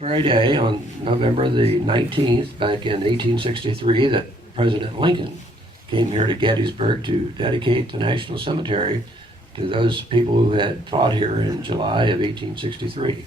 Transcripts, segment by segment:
Very day on November the 19th, back in 1863, that President Lincoln came here to Gettysburg to dedicate the National Cemetery to those people who had fought here in July of 1863.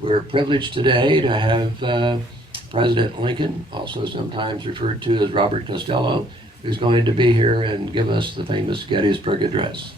We're privileged today to have President Lincoln, also sometimes referred to as Robert Costello, who's going to be here and give us the famous Gettysburg Address.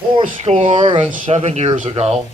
Fourscore and 7 years ago,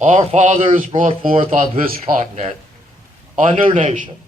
our fathers brought forth on this continent a new nation,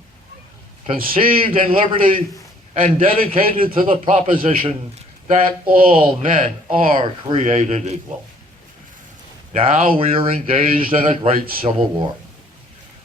conceived in liberty and dedicated to the proposition that all men are created equal. Now we are engaged in a great civil war,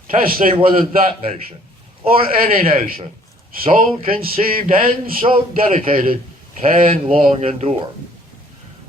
testing whether that nation, or any nation, so conceived and so dedicated, can long endure.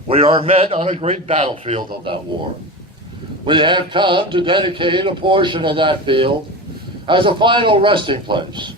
We are met on a great battlefield of that war. We have come to dedicate a portion of that field as a final resting place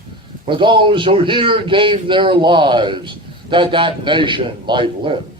for those who here gave their lives that that nation might live.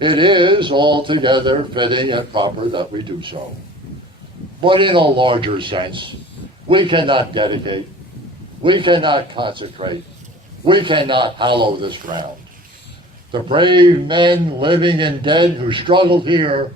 It is altogether fitting and proper that we do so. But in a larger sense, we cannot dedicate, we cannot consecrate, we cannot hallow this ground. The brave men, living and dead, who struggled here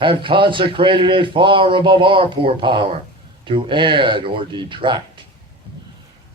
have consecrated it far above our poor power to add or detract.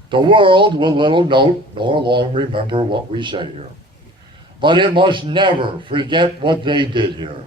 The world will little note nor long remember what we say here, but it must never forget what they did here.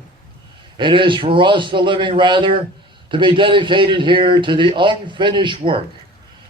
It is for us, the living rather, to be dedicated here to the unfinished work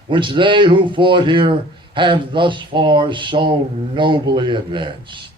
which they who fought here have thus far so nobly advanced.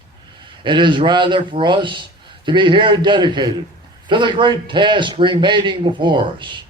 It is rather for us to be here dedicated to the great task remaining before us,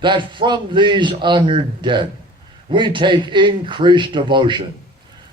that from these honored dead we take increased devotion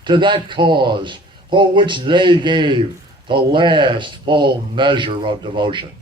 to that cause for which they gave the last full measure of devotion,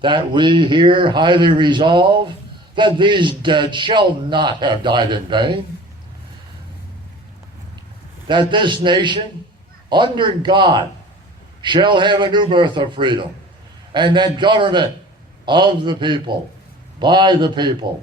that we here highly resolve that these dead shall not have died in vain, that this nation, under God, shall have a new birth of freedom, and that government of the people, by the people,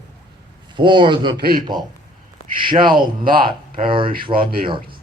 for the people, shall not perish from the earth.